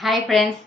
Hi friends,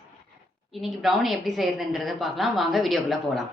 இன்னைக்கு brownie எப்படி செய்யறதுன்றதை பார்க்கலாம். வாங்க வீடியோக்குள்ளே போகலாம்.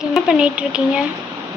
என்ன பண்ணிட்டு இருக்கீங்க?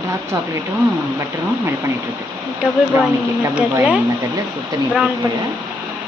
டார்க் சாக்லேட்டும் பட்டரும் மெல்ட் பண்ணிட்டு இருக்கு. டபுள் பாயிலிங் மெத்தட்ல சுத்த நீர் ப்ரௌன் பண்ணி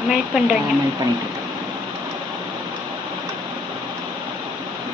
மெல்ட் பண்ணுறீங்க. மெல்ட் பண்ணிட்டு இருக்கு.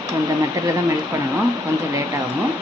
ஸோ இந்த மெத்தடில் தான் மெல்ட் பண்ணணும். கொஞ்சம் லேட் ஆகும்.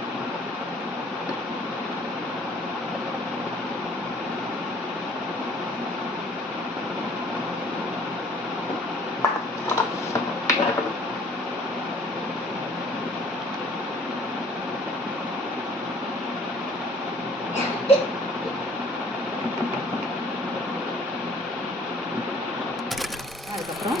அதுக்கப்புறம்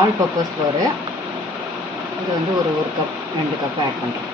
ஆல் பர்பஸ் ஃப்ளோரு, இது வந்து ஒரு கப் 2 கப் ஆட் பண்ணுறேன்.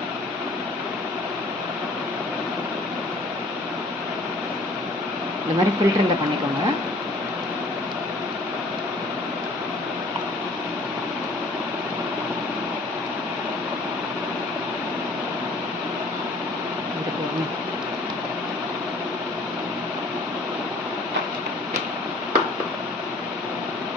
இந்த மாதிரி ஃபில்டரில் பண்ணிக்கோங்க.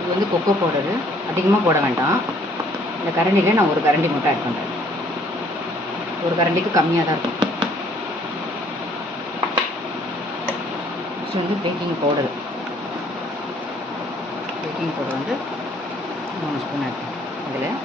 இது வந்து கொக்கோ பவுடரு, அதிகமாக போட வேண்டாம். இந்த கரண்டியில் நான் ஒரு கரண்டி மட்டும் ஆட் பண்ணுறேன். ஒரு கரண்டிக்கு கம்மியாக தான் இருக்கும். நெக்ஸ்ட் வந்து பேக்கிங் பவுடர் வந்து 3 ஸ்பூன் ஆட் பண்ணுறேன். இதில்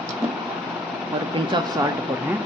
ஒரு பிஞ்ச் ஆஃப் சால்ட் போடுறேன்.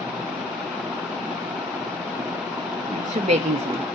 நெக்ஸ்ட்டு பேக்கிங் சோடா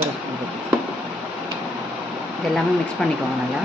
ஒரு ஸ்பூன் பேக்கிங் சோடா. இது எல்லாமே மிக்ஸ் பண்ணிக்கோங்க நல்லா.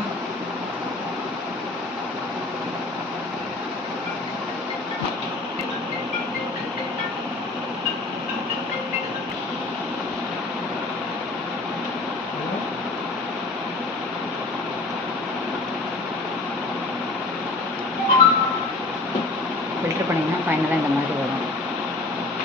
ஃபில்டர் பண்ணிங்கன்னா ஃபைனலாக இந்த மாதிரி வரும்.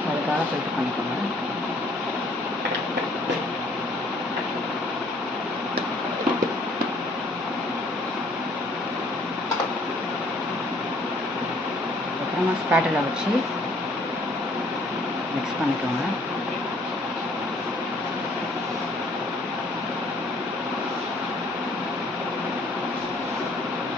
ஸோ அதுக்காக ஃபில்டர் பண்ணிக்கோங்க. அப்புறமா ஸ்பேட்டலை வச்சு மிக்ஸ் பண்ணிக்கோங்க.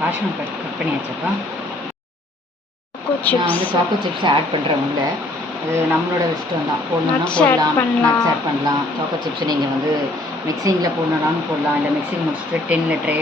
காஷ்மீர் கட் பண்ணியாச்சப்பா. நான் வந்து சிப்ஸ் சாக்கோ சிப்ஸ் ஆட் பண்ணுறேன் உள்ள. அது நம்மளோட இஷ்டம் தான். போடணுன்னா Nuts add போடலாம், பண்ணலாம். நட்ஸ் ஆட் பண்ணலாம். சாக்கோ சிப்ஸ் நீங்கள் வந்து மிக்சிங்கில் போடணுன்னாலும் போடலாம், இல்லை மிக்சிங் முடிச்சுட்டு டின்னில் ட்ரே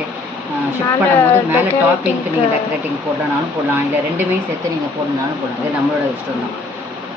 ஷிஃப்ட் மேலே பண்ணும்போது மேலே டாப்பிங்க்கு decorating-க்கு நீங்கள் டெக்கரேட்டிங் போடணுன்னாலும் போடலாம், இல்லை ரெண்டுமே சேர்த்து நீங்கள் போடணுன்னாலும் போடலாம். அது நம்மளோட இஷ்டம் தான்.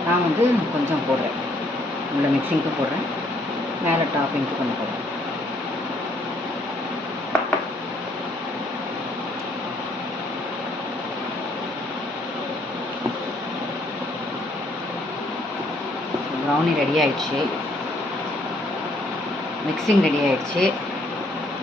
நான் வந்து கொஞ்சம் போடுறேன், உள்ள மிக்சிங்க்கும் போடுறேன், மேலே டாப்பிங்க்கு கொஞ்சம் போடுறேன். ப்ரௌனி ரெடி ஆயிடுச்சு, மிக்சிங் ரெடி ஆயிடுச்சு.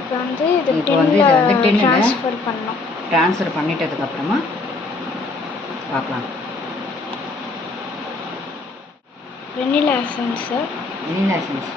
இப்போ வந்து இது இப்போ வந்து இதை வந்து டின்னில் டின்னில் ட்ரான்ஸ்ஃபர் பண்ணோம். ட்ரான்ஸ்ஃபர் பண்ணிட்டதுக்கப்புறமா பார்க்கலாம். வெண்ணிலா எசன்ஸு வெனிலா எசன்ஸ்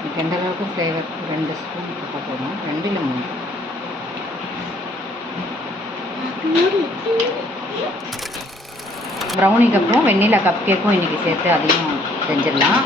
எனக்கு எந்த அளவுக்கு ஃப்ளேவர் 2 ஸ்பூன் போட்டால் போதும், 2 இல்லை 3. ப்ரௌனிக்கு அப்புறம் வெண்ணிலா கப் கேக்கும் இன்றைக்கி சேர்த்து அதையும் செஞ்சிடலாம்.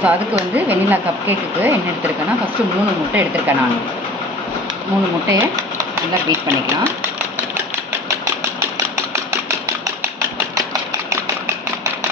ஸோ அதுக்கு வந்து வெண்ணிலா கப் கேக்குக்கு என்ன எடுத்திருக்கேன்னா, ஃபஸ்ட்டு 3 முட்டை எடுத்திருக்கேன் நான். 3 முட்டையை நல்லா பீட் பண்ணிக்கலாம்.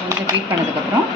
கொஞ்சம் பீட் பண்ணதுக்கப்புறம்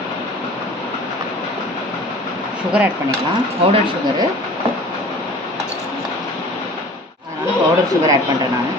சுகர் ஆட் பண்ணிக்கலாம், பவுடர் சுகரு. அதனால் பவுடர் சுகர் ஆட் பண்ணுறேன் நான்.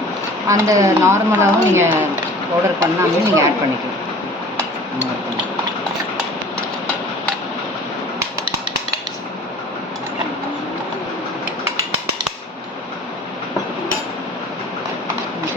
அந்த நார்மலாகவும் நீங்கள் பவுடர் பண்ணாமல் நீங்கள் ஆட் பண்ணிக்கலாம்.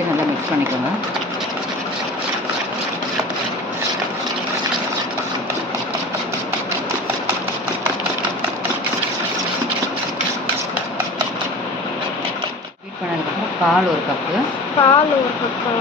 நல்லா மிக்ஸ் பண்ணிக்கோங்க. பீட் பண்ணதுக்கப்புறம் பால் 1 கப்பு, பால் 1 கப்பு,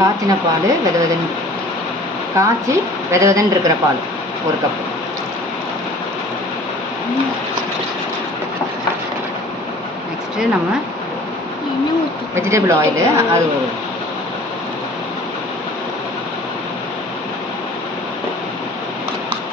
காய்ச்சின பால் வெதவெதன் காய்ச்சி வெதவெதன் இருக்கிற பால் 1 கப்பு. நெக்ஸ்ட்டு நம்ம வெஜிடபிள் ஆயிலு, அது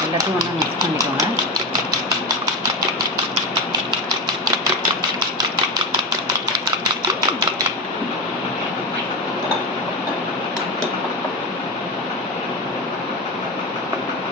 எல்லாத்தையும் ஒன்றா மிக்ஸ் பண்ணிக்கோங்க.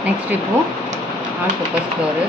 நெக்ஸ்ட் இப்போது ஆல் பர்பஸ் ஃப்ளோரு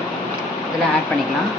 இதெல்லாம் ஆட் பண்ணிக்கலாம்.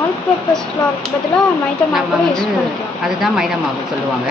ஆல் பர்பஸ் ஃப்ளோருக்கு பதிலாக மைதா மாவு நம்ம கூட வந்து யூஸ் பண்ணிக்கலாம். அதுதான் மைதா மாவு சொல்லுவாங்க.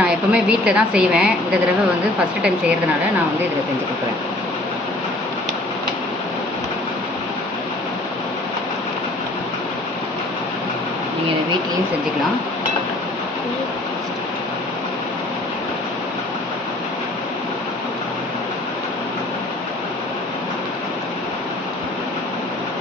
நான் எப்போவுமே வீட்டில் தான் செய்வேன். இந்த தடவை வந்து ஃபஸ்ட்டு டைம் செய்கிறதுனால நான் வந்து இதில் செஞ்சு கொடுக்குறேன். நீங்கள் இதை வீட்லேயும் செஞ்சுக்கலாம்.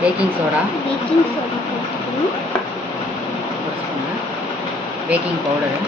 Baking soda 1 spoon, baking powder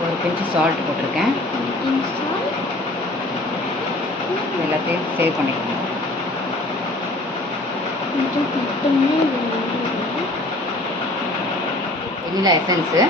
ஒரு பிஞ்சு சால்ட் போட்டிருக்கேன். எல்லாத்தையும் சேவ் பண்ணிக்கணும். வெனிலா எசன்ஸு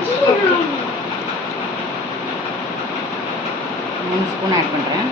3 ஸ்பூன் ஆட் பண்ணுறேன்.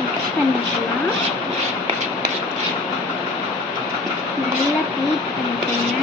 மிக்ஸ் பண்ணிக்கலாம். நல்லா பீட் பண்ணிக்கோங்க.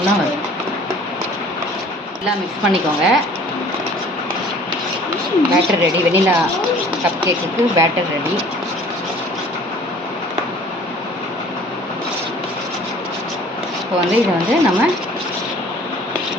ஒன்றா வரும். எல்லாம் மிக்ஸ் பண்ணிக்கோங்க. Batter ready. வெனிலா கப் கேக்குக்கு பேட்டர் ரெடி. இப்போ வந்து இதை வந்து நம்ம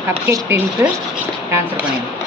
கப் கேக் டின்னுக்கு ட்ரான்ஸ்ஃபர் பண்ணிடலாம்.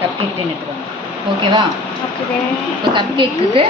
கப் கேக் டின் எடுத்துக்கோங்க. ஓகேவா? ஓகே. இப்போ கப் கேக்குக்கு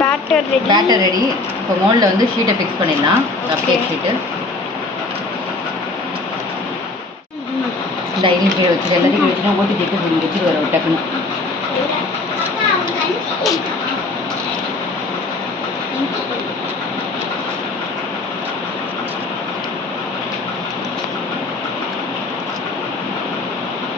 பேட்டர் ரெடி. இப்போ மோல்டில் வந்து ஷீட்டை ஃபிக்ஸ் பண்ணிடலாம். கப் கேக் ஷீட்டு இந்த ஐடியில் கீழே வச்சுட்டு எல்லாத்தையும் கீழே வச்சுனா ஊற்றி வச்சுட்டு வச்சுட்டு வர டக்குன்னு.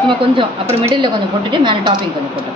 சும்மா கொஞ்சம் அப்புறம் மிடில் கொஞ்சம் போட்டுட்டு மேலே டாப்பிங் கொஞ்சம் போட்டு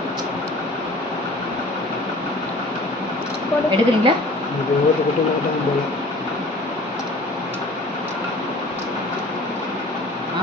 எடுக்கிறீங்களா?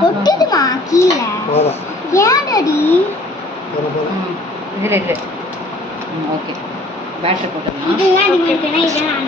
ஒட்டுதுமா கீழே ஏன்டி இதில் இல்லை. ஓகே பேட்டர் போட்டுக்கலாம். இதெல்லாம் நீங்க இதெல்லாம்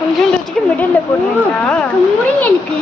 கொஞ்சம் வச்சுட்டு மிடில் போடுவீங்களா? முருகனுக்கு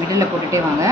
மிடில் போட்டுட்டே வாங்க.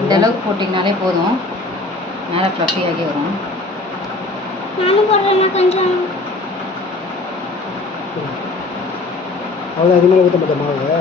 இந்த அளவுக்கு போட்டிங்கனாலே போதும். மேலே ஃப்ளஃபி ஆகி வரும். நானும் போடுறேன்னா கொஞ்சம் அவ்வளோ அதிகமாக ஊற்ற மாட்டேன் மாவு.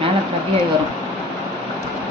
மேலே ஃப்ளஃபி ஆகி வரும்.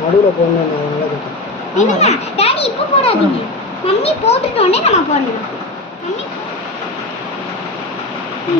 நடுவில் போடணும் நல்லா இருக்கும். இல்லைங்க டாடி இப்போ போடாதீங்க. மம்மி போட்டுட்டோன்னே நம்ம போடணும். மம்மி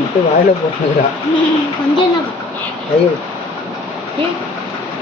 இப்போ வாயில் போட்டுக்கிறா கொஞ்சம் தான் கையில்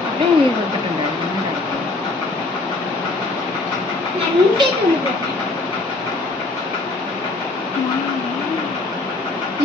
அப்படியே வச்சுக்கோங்க.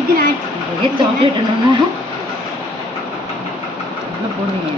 இது நான் சாக்லேட் என்னன்னா எவ்வளோ போடுவீங்க?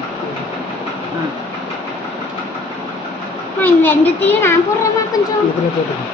இந்த ரெண்டுத்தையும் நான் போடுறேம்மா கொஞ்சம். இதில் போட்டுக்கேன்.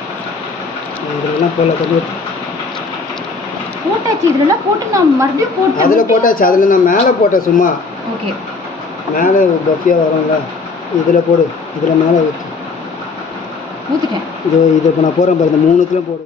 இதெல்லாம் போடல தண்ணி போட்டாச்சு. இதுலலாம் போட்டு நான் மறுபடியும் போட்டு அதில் போட்டாச்சு. அதில் நான் மேலே போட்டேன் சும்மா. ஓகே மேலே பஃபியாக வரும்ல, இதில் போடு. இதில் மேலே ஊற்று. ஊற்றிட்டேன். இது இப்போ நான் போடுறேன் பாரு. இந்த மூணுத்துலேயும் போடு.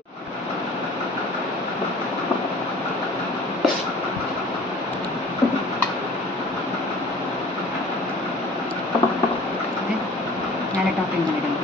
மேலே டாப்பிங் பண்ணிடுங்க.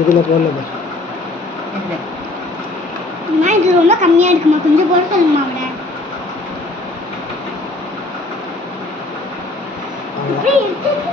இதில் போடல பாரு. இதில் அம்மா இது ரொம்ப கம்மியாக இருக்குமா, கொஞ்சம் போட சொல்லுமா அவட.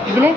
இதில்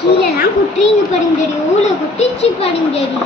கீழெல்லாம் குட்டுறீங்க பாருங்க டேடி. ஊழ குட்டிச்சு பாருங்க டேடி.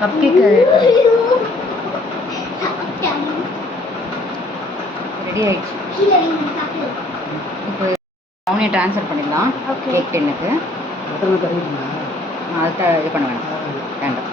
கப் கேக் ரெடி ஆயிடுச்சு. கீழே வைங்க சாப்பிடு. இப்போ அவனையும் ட்ரான்ஸ்ஃபர் பண்ணிடலாம் கேக் டின்னுக்கு. பட்டனை தருவீங்களா? அதுக்கு இது பண்ண வேண்டாம். வேண்டாம்.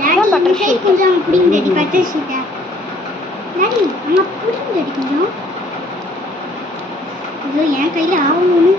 டாடி இந்த சைடு கொஞ்சம் புடிங்க டேடி. பட்டர் ஷீட்டை டாடி அம்மா புடிங்க டேடி கொஞ்சம். ஐயோ என் கையில் ஆகணும்னு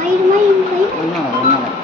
ஆயிடுமா என் கை? ஒன்றும் வரும் ஒன்றும் வரும்.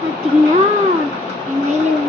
பார்த்தீங்களா என் கையில்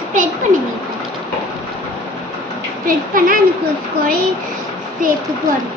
ஸ்ப்ரெட் பண்ணுங்க. ஸ்ப்ரெட் பண்ணால் அந்த கொடை ஷேப்புக்கு வரும்.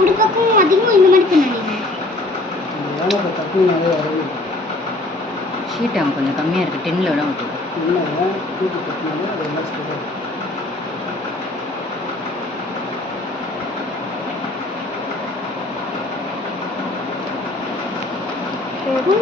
ஒரு பக்கம் அதிகம் இந்த மாதிரி பண்ணாதீங்க. வேலை தப்பு நிறைய வரவே ஷீட் அவங்க கொஞ்சம் கம்மியாக இருக்குது. டின்னில் விட விட்டு இல்லை. தூக்கி கட்டினாலே அது எல்லாம் ஸ்பெஷல்.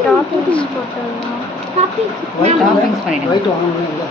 டாப்பிங்ஸ் போட்டுடலாம். டாப்பிங்ஸ் பண்ணிடுங்க. ஒயிட் வாங்கணும் இல்லை?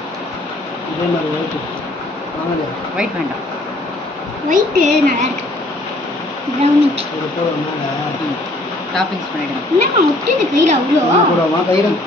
இதே மாதிரி ஒயிட் வாங்கலையா? ஒயிட் வேண்டாம். ஒயிட்டு நல்லா இருக்கு. ப்ரௌனி ஒரு போட மேலே டாப்பிங்ஸ் பண்ணிடுங்க. என்னம்மா ஒட்டுது கையில் அவ்வளோ? போடுவோமா கையில்?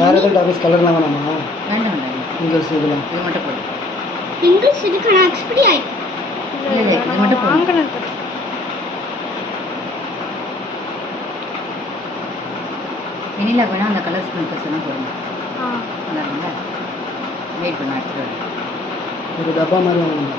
வேறு எதுவும் டாபிக்ஸ் கலர்லாம் வேணாமா? வேண்டாம் வேண்டாம். இங்கிலீஷ் இதெல்லாம் இது மட்டும் போதும். இங்கிலீஷ் இதுக்கு நான் எக்ஸ்பீரி ஆயிட்டேன். இல்லை இல்லை இது மட்டும் போதும். வெனிலா வேணால் அந்த கலர் ஸ்ப்ரிங்கல்ஸ் எல்லாம் போடுங்க. நல்லா இருக்குங்களா? வெயிட் பண்ண எடுத்துகிட்டு ஒரு டப்பா மாதிரி வாங்கணும்.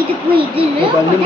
இதுக்கும் இது பல்லி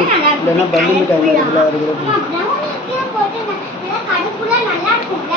இல்லைன்னா பல்லி மிட்டாய் மாதிரி இதெல்லாம் இருக்கிறது. ப்ரௌனிக்கெல்லாம் போட்டு நல்லா கடுப்புலாம் நல்லா இருக்கும்ல.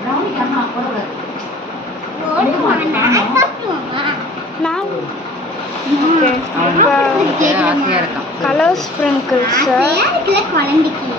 ப்ரௌனி அம்மா போடுறது. நான் சாப்பிடுவோமா? நான் அவனுக்கு ஆசையாக இருக்கான். கலர் ஸ்ப்ரிங்கிள்ஸ் இருக்குல்ல குழந்தைக்கு.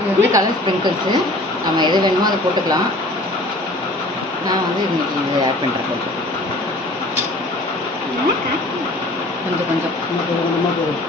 இது வந்து கலர் ஸ்ப்ரிங்கிள்ஸு. நம்ம எது வேணுமோ அதை போட்டுக்கலாம். நான் வந்து இன்னைக்கு இது ஆட் பண்ணுறேன். கொஞ்சம் கொஞ்சம் கொஞ்சமாக போதும்.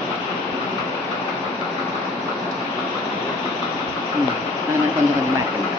அந்த மாதிரி கொஞ்சம் கொஞ்சமாக ஆட் பண்ணுறேன்.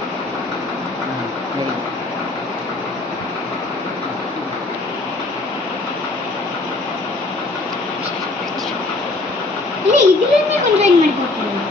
Very good. இல்லை இதுலேருந்தே கொஞ்சம் இந்த மாதிரி போட்டுருங்க.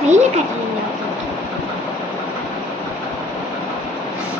கையில் கட்டுறீங்களா?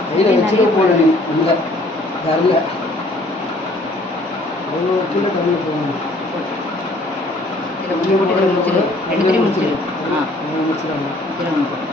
கையில் வச்சுட்டு போடணும். இல்லை தரல அவ்வளோ கீழே கரையில் போகணும். இதில் ஒன்று போட்டு இதில் முடிச்சிடும். ரெண்டுத்தையும் முடிச்சிடும். முடிச்சிடாங்க. இதில் ஒன்று போட்டு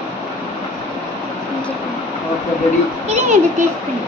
ஓகே ரெடி. இருங்க இது டேஸ்ட் பண்ணி.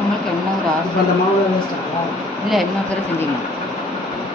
உங்களுக்கு என்ன ஒரு ஆசை? அந்த மாவு வேஸ்ட்டாங்களா? இல்லை இன்னொரு தடவை செஞ்சுக்கலாம்.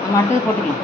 நம்ம அடுத்தது போட்டுக்கலாம்.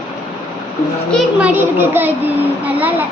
கேக் மாதிரி இருக்குக்கா இது நல்லா இல்லை.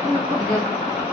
இது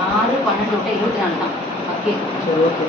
6, 12 விட்ட 24 தான். ஓகே சரி ஓகே.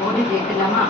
போட்டு சேர்த்துலாமா?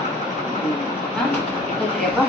சரியாப்பா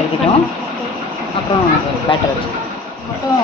எடுத்துட்டோம். அப்புறம் பேட்டர் வச்சு மட்டும்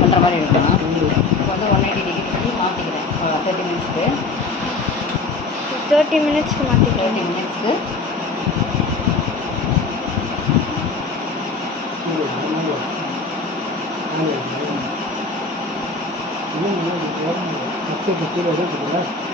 பண்ணுற மாதிரி எடுக்கணும். இப்போ வந்து 180 டிகிரி மாற்றிக்கிறேன். ஒரு 30 மினிட்ஸ்க்கு 30 மினிட்ஸ்க்கு மாற்றிக்கிறேன். 30 மினிட்ஸ்க்கு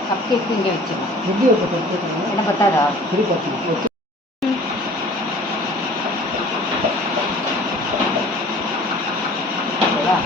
கப் கேக்கு இங்கே வச்சுக்கலாம். என்ன பத்தாதா? ஓகேவா?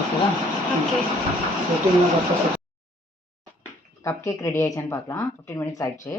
ஓகேவா? ஓகே. கப் கேக் ரெடி ஆயிடுச்சான்னு பார்க்கலாம். 15 மினிட்ஸ் ஆயிடுச்சு.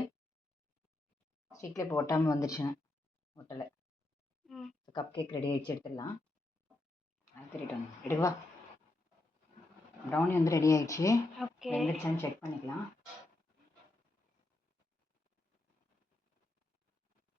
ஸ்டிக்கில் இப்போ ஒட்டாமல் வந்துடுச்சுங்க. ஒட்டலை. கப் கேக் ரெடி ஆயிடுச்சு. எடுத்துடலாம். திருட்டாங்க எடுக்கவா? ப்ரௌனி வந்து ரெடி ஆயிடுச்சு. ஓகே. வெந்துடுச்சான்னு செக் பண்ணிக்கலாம்.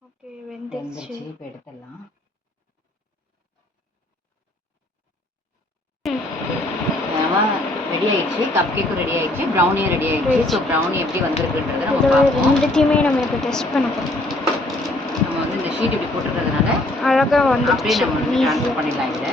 ஓகே வெந்துடுச்சு. இப்போ எடுத்துடலாம். ரெடி ஆயிடுச்சு. கப் கேக்கும் ரெடி ஆயிடுச்சு. ப்ரௌனியும் ரெடி ஆயிடுச்சு. ஸோ ப்ரௌனி எப்படி வந்திருக்குன்றதை நம்ம பார்ப்போம். ரெண்டுத்தையுமே நம்ம இப்போ டெஸ்ட் பண்ண போகிறோம். நம்ம வந்து இந்த ஷீட் இப்படி போட்டுருக்கிறதுனால அழகாக வந்து அப்படியே நம்ம வந்து ட்ரான்ஸ்ஃபர் பண்ணிடலாம். இதில்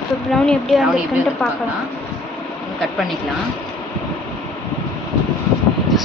இப்போ ப்ரௌனி எப்படி வந்திருக்குன்ட்டு பார்க்கலாம். கட் பண்ணிக்கலாம்.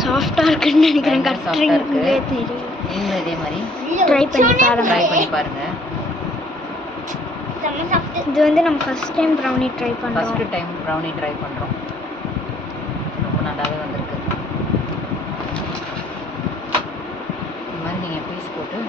சாஃப்டாக இருக்குன்னு நினைக்கிறேன். சாஃப்டாக இருக்குது. தெரியும். நீங்களும் இதே மாதிரி ட்ரை பண்ணி பாருங்க. இது வந்து நம்ம ஃபர்ஸ்ட் டைம் ப்ரௌனி ட்ரை பண்ணுறோம். ஃபர்ஸ்ட் டைம் ப்ரௌனி ட்ரை பண்ணுறோம். ரொம்ப நல்லாவே வந்திருக்கு. இந்த மாதிரி நீங்கள் பீஸ் போட்டு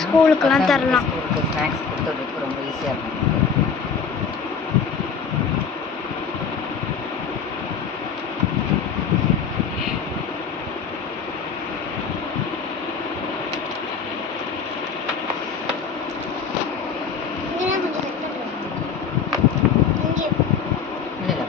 ஸ்கூலுக்கெல்லாம் தரலாம். ஸ்கூலுக்கு ஸ்நாக்ஸ் கொடுத்துறதுக்கு ரொம்ப ஈஸியாக இருக்கும். இல்லை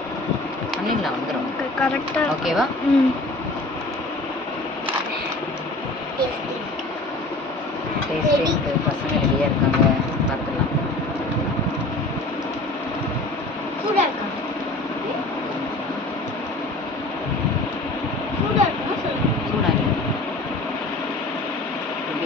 பண்ணிடலாம். வந்துடும். கரெக்டாக ஓகேவா? டேஸ்ட்டு பசங்க ரெடியாக இருக்காங்க. பார்த்துக்கலாம்.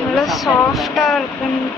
நல்லா சாஃப்டாக இருக்குன்னு.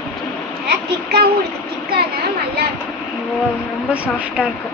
திக்காவும் இருக்கு. திக்கானா நல்லா இருக்கு. ரொம்ப சாஃப்டாக இருக்கு.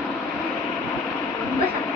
ரொம்ப சாஃப்டாக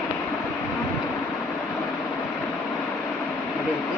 இருக்கு.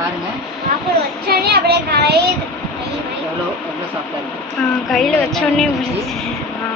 பாருங்க சாப்பாடு வச்சானே அப்படியே கரையுது. எவ்வளோ சாஃப்டாக இருக்குது. கையில் வச்சோடனே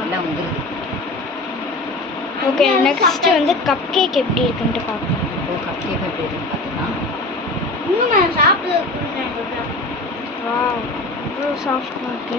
எல்லாம் வந்துருக்கு. ஓகே நெக்ஸ்ட் வந்து கப் கேக் எப்படி இருக்குன்ட்டு பார்க்கலாம். இப்போ கப் கேக் எப்படி இருக்குன்னு பார்த்தீங்கன்னா இன்னும் நான் சாப்பிட வாவ் இவ்வளோ சாஃப்டாக இருக்கு.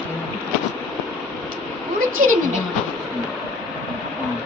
முடிச்சிடுங்க. இங்கே மட்டும்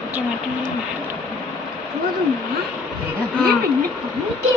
ஓகே மட்டும் போதுமா? சரியா? என்ன பண்ணிட்டே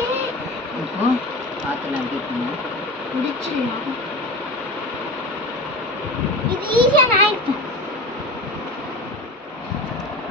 இப்போ பார்த்துலாம் எப்படி இருக்குன்னு. முடிச்சிடலாம். இது ஈஸியாக நான் ஆயிடுச்சு.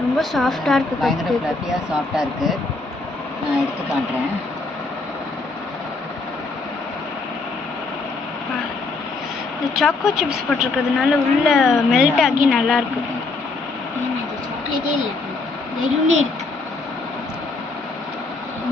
ரொம்ப சாஃப்டாக இருக்கு. கப் பயங்கர கேக் ஃப்ளஃபியாக சாஃப்டாக இருக்குது. நான் எடுத்து காட்டுறேன். சாக்கோ சிப்ஸ் போட்டிருக்கிறதுனால உள்ள மெல்ட் ஆகி நல்லா இருக்கு. சாக்லேட்டே இல்லை, வெறும்னே இருக்கு.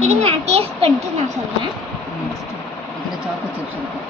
இருங்க நான் டேஸ்ட் பண்ணிட்டு நான் சொல்றேன். இதில் சாக்கோ சிப்ஸ் இருக்கும்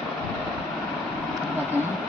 பார்த்தீங்கன்னா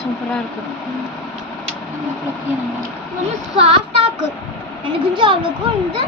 சூப்பராக இருக்கு. நல்லா ஃப்ளஃபியாக நல்லா இருக்கும். ரொம்ப சாஃப்டாக இருக்கு. எனக்கு கொஞ்சம் அவ்வளோக்கும் வந்து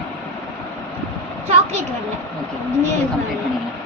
சாக்லேட் வரல. ஓகே இதுவே கம்ப்ளீட் பண்ணிடலாம்.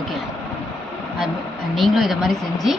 ஓகே நீங்களும் இதை மாதிரி செஞ்சு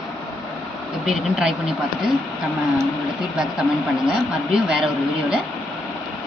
எப்படி இருக்குன்னு ட்ரை பண்ணி பார்த்துட்டு உங்களோட ஃபீட்பேக் கமெண்ட் பண்ணுங்கள். மறுபடியும் வேறு ஒரு வீடியோவில்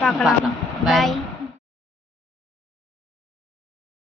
பார்க்கலாம். பாய். பாய்.